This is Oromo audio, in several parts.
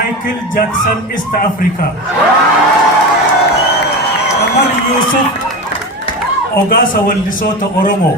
Michael Jackson East Africa. Kamer Yusuf Ogasa Wallisota Oromo.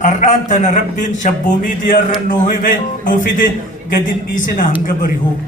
Arantana Rabbin Shabbumi Diarra Nuhime Nufide Gadin Isina Hangabarihu.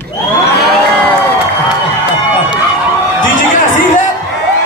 Did you guys see that?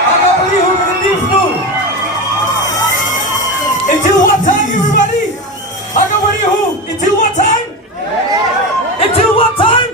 Hangabarihu with the leaf blue. Until what time, everybody? Hangabarihu. Until what time? Until what time?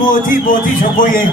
Motii, shagoye.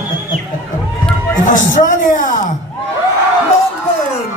Australia, Melbourne.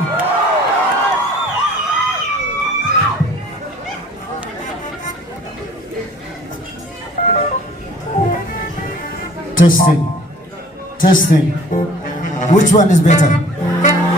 Testing. Which one is better?